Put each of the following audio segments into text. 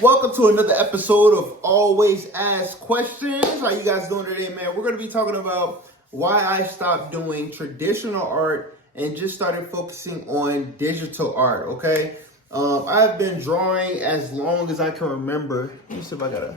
Welcome to another episode of Always Ask Questions. How you guys doing today, man? We're going to be talking about why I stopped doing traditional art and just started focusing on digital art, okay? I've been drawing as long as I can remember. Let me see if I got a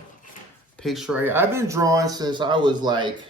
picture right here. I've been drawing since I was like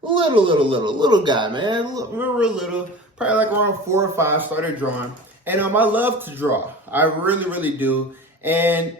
little guy, man. Real little, probably like around 4 or 5, started drawing. And I love to draw. I really do. And,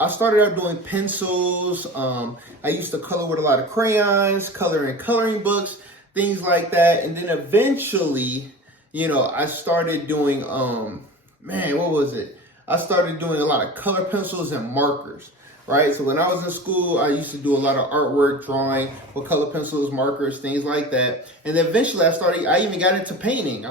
I started out doing pencils. I used to color with a lot of crayons, color in coloring books, things like that. And then eventually, I started doing, what was it? I started doing a lot of color pencils and markers, right? So when I was in school, I used to do a lot of artwork, drawing with color pencils, markers, things like that. And then eventually I even got into painting. I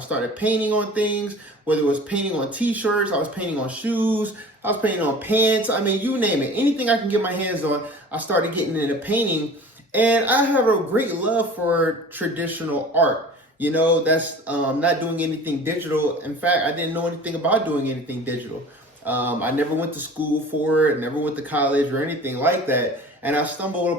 started painting on things, whether it was painting on t-shirts, I was painting on shoes, I was painting on pants. I mean, you name it. Anything I can get my hands on, I started getting into painting. And I have a great love for traditional art. That's not doing anything digital. In fact, I didn't know anything about doing anything digital. I never went to school for it, never went to college or anything like that. And I stumbled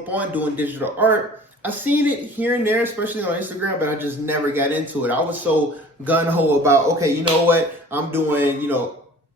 upon doing digital art. I seen it here and there, especially on Instagram, but I just never got into it. I was so gung-ho about, okay, you know what? I'm doing,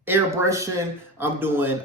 airbrushing, I'm doing,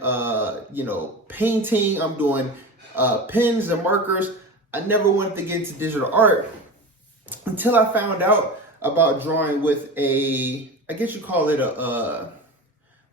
painting, I'm doing pens and markers. I never wanted to get into digital art until I found out about drawing with I guess you call it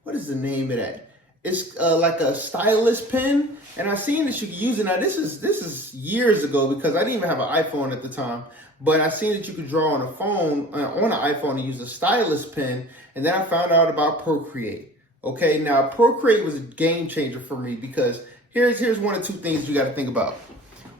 what is the name of that? It's like a stylus pen, and I seen that you could use it. Now this is years ago because I didn't even have an iPhone at the time, but I seen that you could draw on a phone, on an iPhone, and use a stylus pen, and then I found out about Procreate. Okay, now Procreate was a game changer for me because here's one of two things you got to think about.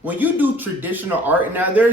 When you do traditional art, now there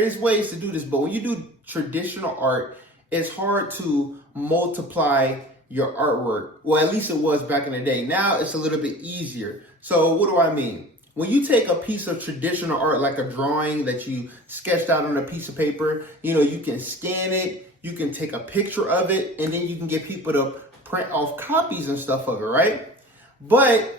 is ways to do this, but when you do traditional art, it's hard to multiply your artwork. Well, at least it was back in the day. Now it's a little bit easier. So what do I mean? When you take a piece of traditional art, like a drawing that you sketched out on a piece of paper, you can scan it, you can take a picture of it, and then you can get people to print off copies and stuff of it, right? But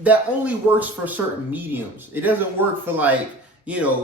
that only works for certain mediums. It doesn't work for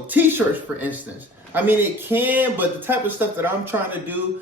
t-shirts, for instance. I mean, it can, but the type of stuff that I'm trying to do,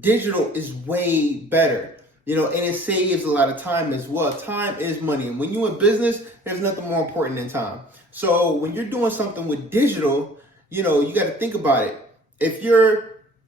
digital is way better, and it saves a lot of time as well. Time is money. And when you're in business, there's nothing more important than time. So when you're doing something with digital, you got to think about it. If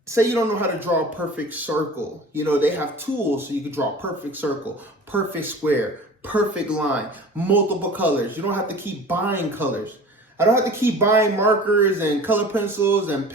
say you don't know how to draw a perfect circle, they have tools so you can draw a perfect circle, perfect square, perfect line, multiple colors. You don't have to keep buying colors. I don't have to keep buying markers and color pencils and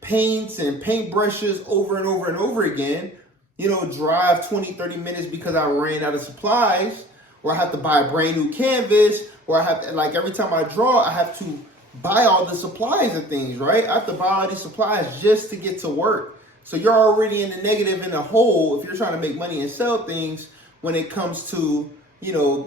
paints and paint brushes over and over and over again. Drive 20, 30 minutes because I ran out of supplies, or I have to buy a brand new canvas, or I have to, every time I draw, I have to buy all the supplies and things, right? I have to buy all these supplies just to get to work. So you're already in the negative, in the hole, if you're trying to make money and sell things when it comes to,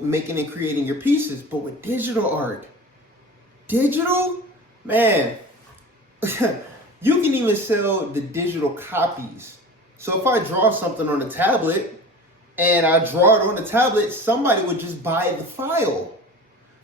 making and creating your pieces. But with digital art, man, you can even sell the digital copies. So if I draw something on a tablet and I draw it on the tablet, somebody would just buy the file.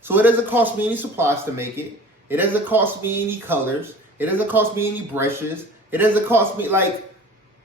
So it doesn't cost me any supplies to make it. It doesn't cost me any colors. It doesn't cost me any brushes. It doesn't cost me,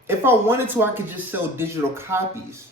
if I wanted to, I could just sell digital copies.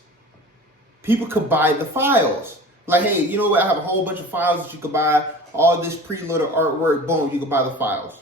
People could buy the files. Hey, you know what? I have a whole bunch of files that you could buy. All this preloaded artwork, boom, you could buy the files.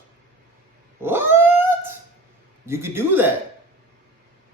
What? You could do that.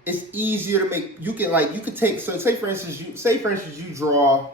It's easier to make. You could take. So say for instance, you draw.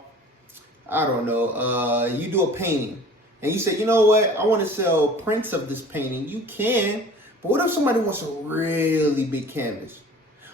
I don't know. You do a painting, and you say, you know what? I want to sell prints of this painting. You can, but what if somebody wants a really big canvas?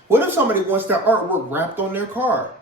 What if somebody wants their artwork wrapped on their car?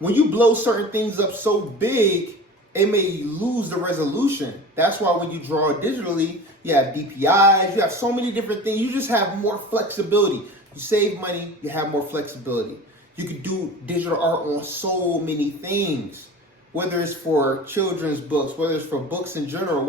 When you blow certain things up so big, it may lose the resolution. That's why when you draw digitally, you have DPIs, you have so many different things. You just have more flexibility. You save money, you have more flexibility. You can do digital art on so many things, whether it's for children's books, whether it's for books in general,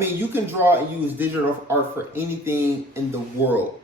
you can draw and use digital art for anything in the world.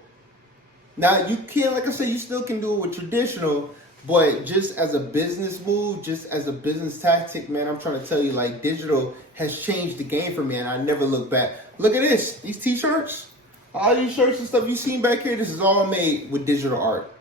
Now, you can, like I said, you still can do it with traditional, But just as a business move, just as a business tactic, man, I'm trying to tell you, like, digital has changed the game for me, and I never look back. Look at this. These t-shirts, all these shirts and stuff you seen back here, this is all made with digital art.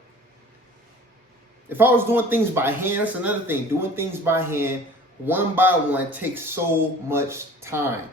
If I was doing things by hand, that's another thing. Doing things by hand, one by one, takes so much time.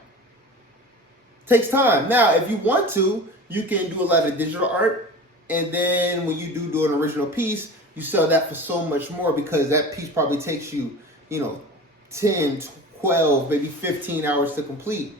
Takes time. Now, if you want to, you can do a lot of digital art, and then when you do an original piece, you sell that for so much more, because that piece probably takes you, 10, 12, maybe 15 hours to complete,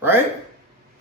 right?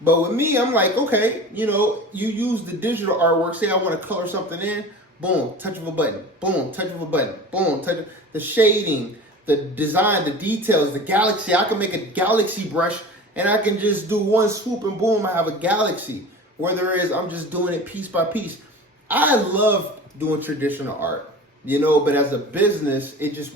But with me, I'm like, okay, you use the digital artwork. Say I want to color something in, boom, touch of a button, boom, touch of a button, boom, touch of the shading, the design, the details, the galaxy. I can make a galaxy brush, and I can just do one swoop, and boom, I have a galaxy. Whereas I'm just doing it piece by piece. I love doing traditional art, but as a business, it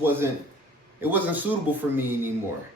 wasn't suitable for me anymore.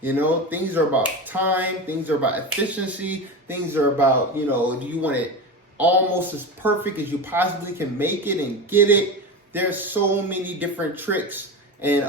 Things are about time, things are about efficiency, things are about, do you want it almost as perfect as you possibly can make it and get it? There's so many different tricks and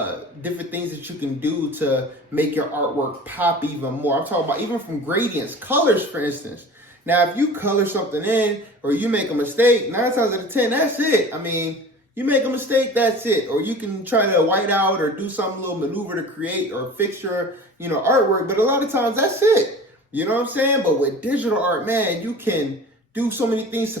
different things that you can do to make your artwork pop even more. I'm talking about even from gradients, colors, for instance. Now, if you color something in or you make a mistake, 9 times out of 10, that's it. I mean, you make a mistake, that's it. Or you can try to white out or do some little maneuver to create or fix your, artwork. But a lot of times, that's it. You know what I'm saying? But with digital art, man, you can do so many things to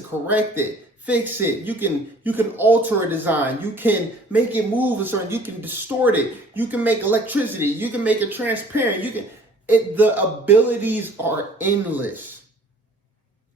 correct it, fix it. You can alter a design. You can make it move a certain. You can distort it. You can make electricity. You can make it transparent. The abilities are endless.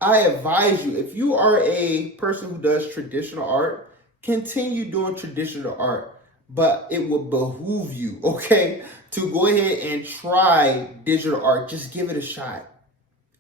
I advise you, if you are a person who does traditional art, continue doing traditional art, but it will behoove you, okay, to go ahead and try digital art. Just give it a shot.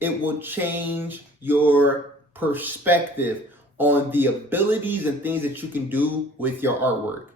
It will change your perspective on the abilities and things that you can do with your artwork.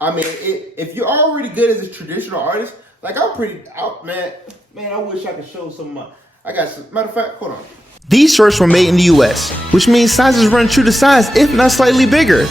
I mean, if you're already good as a traditional artist, like I'm pretty out, man, I wish I could show some of matter of fact, hold on. These shirts were made in the US, which means sizes run true to size, if not slightly bigger.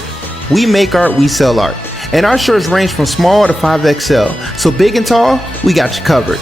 We make art, we sell art. And our shirts range from small to 5XL. So big and tall, we got you covered.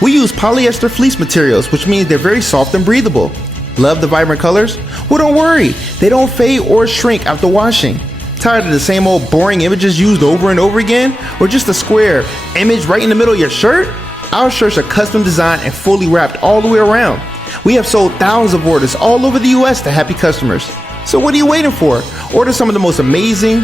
We use polyester fleece materials, which means they're very soft and breathable. Love the vibrant colors? Well, don't worry, they don't fade or shrink after washing. Tired of the same old boring images used over and over again? Or just a square image right in the middle of your shirt? Our shirts are custom designed and fully wrapped all the way around. We have sold thousands of orders all over the US to happy customers. So what are you waiting for? Order some of the most amazing,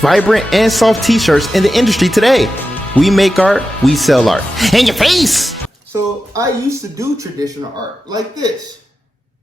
vibrant, and soft t-shirts in the industry today. We make art, we sell art. In your face! So I used to do traditional art like this.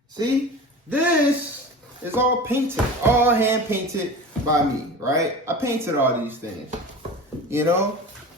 See? This is all painted, all hand painted by me, right? I painted all these things,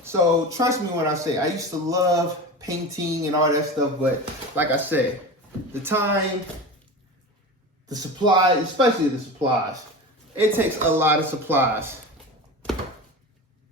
So trust me when I say I used to love painting and all that stuff, but like I said, the time, the supply, especially the supplies, it takes a lot of supplies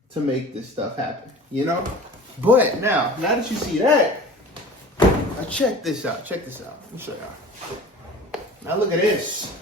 to make this stuff happen, But now that you see that, now check this out. Let me show y'all. Now look at this.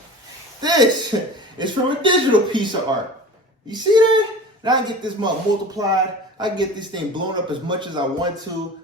This is from a digital piece of art. You see that? Now I can get this multiplied. I can get this thing blown up as much as I want to.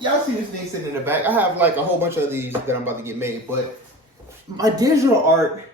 Y'all see this thing sitting in the back. I have like a whole bunch of these that I'm about to get made, but my digital art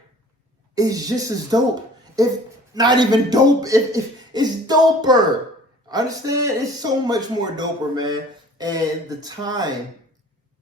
is just as dope. If not even dope, if it's doper. Understand? It's so much more doper, man. And the time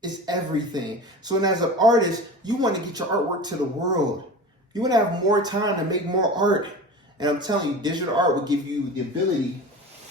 is everything. So as an artist, you want to get your artwork to the world. You want to have more time to make more art. And I'm telling you, digital art will give you the ability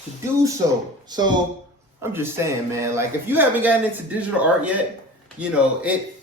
to do so. So I'm just saying, man, like if you haven't gotten into digital art yet, it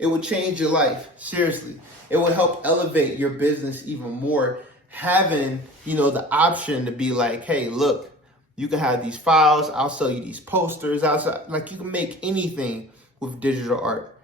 will change your life. Seriously. It will help elevate your business even more. Having, the option to be like, hey, look, you can have these files. I'll sell you these posters. Like you can make anything with digital art.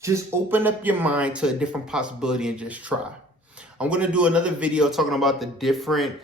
Just open up your mind to a different possibility and just try. I'm going to do another video talking about the different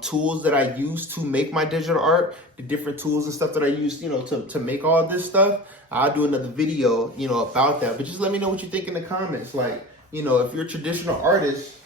tools that I use to make my digital art, the different tools and stuff that I use, to make all this stuff. I'll do another video, about that. But just let me know what you think in the comments. Like, if you're a traditional artist,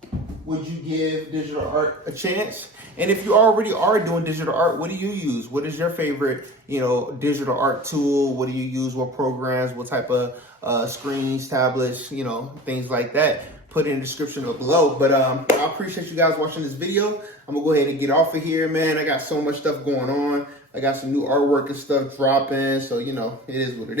would you give digital art a chance? And if you already are doing digital art, what do you use? What is your favorite, digital art tool? What do you use? What programs? What type of screens, tablets, things like that? Put it in the description below. But I appreciate you guys watching this video. I'm gonna go ahead and get off of here, man. I got so much stuff going on. I got some new artwork and stuff dropping. So, it is what it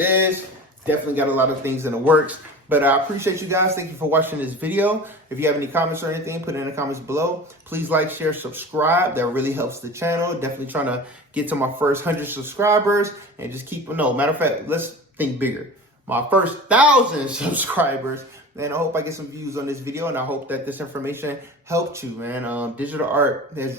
is. Definitely got a lot of things in the works. But I appreciate you guys. Thank you for watching this video. If you have any comments or anything, put it in the comments below. Please like, share, subscribe. That really helps the channel. Definitely trying to get to my first 100 subscribers and just matter of fact, let's think bigger. My first 1,000 subscribers. Man, I hope I get some views on this video, and I hope that this information helped you, man. Digital art has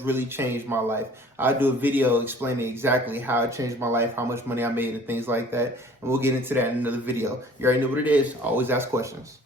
really changed my life. I'll do a video explaining exactly how it changed my life, how much money I made, and things like that. And we'll get into that in another video. You already know what it is. Always ask questions.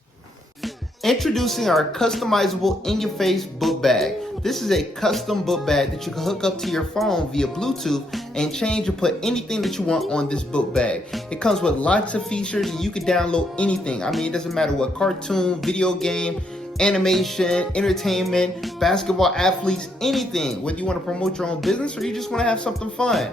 Introducing our customizable Inyoface book bag. This is a custom book bag that you can hook up to your phone via Bluetooth and change and put anything that you want on this book bag. It comes with lots of features and you can download anything. I mean, it doesn't matter what cartoon, video game, animation, entertainment, basketball athletes, anything. Whether you want to promote your own business or you just want to have something fun.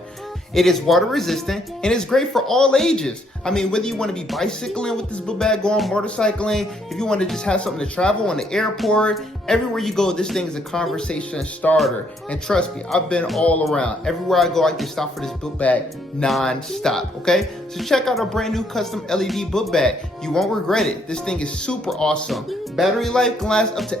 It is water resistant and it's great for all ages. I mean, whether you want to be bicycling with this book bag, going motorcycling, if you want to just have something to travel on the airport, everywhere you go, this thing is a conversation starter. And trust me, I've been all around. Everywhere I go, I can stop for this book bag non-stop, okay? So check out our brand new custom LED book bag. You won't regret it. This thing is super awesome. Battery life can last up to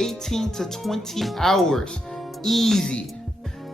18 to 20 hours. Easy.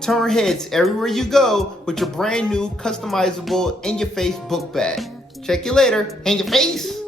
Turn heads everywhere you go with your brand new customizable Inyoface book bag. Check you later. Inyoface.